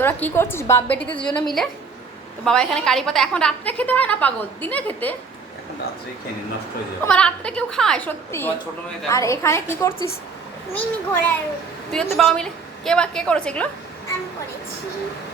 তোরা কি করছিস বাপ বেটিতে দুজনে মিলে? তো বাবা এখানে কারি পাতা এখন রাত্রে খেতে হয় না পাগল, দিনে খেতে? এখন রাত্রে খেয়ে নিন, নষ্ট হয়ে যাবে। ও মা, রাত্রে কেউ খায় সত্যি? তোমার ছোট মেয়ে দেখো। আর এখানে কি করছিস মিনি ঘোড়ার তুই? তো বাবা মিলে কে করেছে এগুলো? আমি করেছি।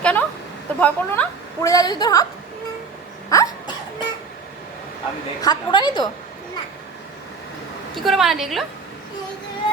কেন? তোর ভয় করলো না? পুড়ে যায় যদি তোর হাত? হ্যাঁ, আমি দেখি হাত পোড়ানি তো? না, কি করে বানালি এগুলো? এইগুলো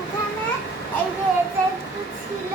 ওখানে এই যে এটা একটু ছিল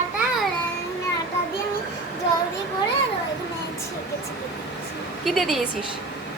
আটা, আর এখানে আটা দিয়ে আমি জল দিয়ে করে আর ওইখানে ছেঁকে দিয়েছি। কি দিয়ে দিয়েছিস?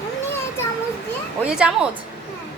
এমনি এই চামচ দিয়ে। ওই যে চামচ? হ্যাঁ,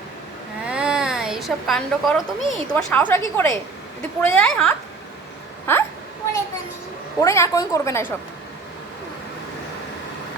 হ্যাঁ, এইসব কাণ্ড করো তুমি। তোমার সাহস আর কি করে যদি পুড়ে যায় হাত? হ্যাঁ, পরে তো নেই। পড়ে না, কোই করবে না এসব।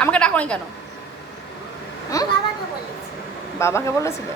আমাকে ডাকোনি কেন? হুম? বাবাকে বলেছি। বাবাকে বলেছিল?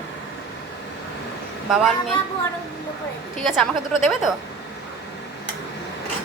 বাবার মেয়ে। বাবা বড়গুলো করে দিয়েছে। ঠিক আছে, আমাকে দুটো দেবে তো?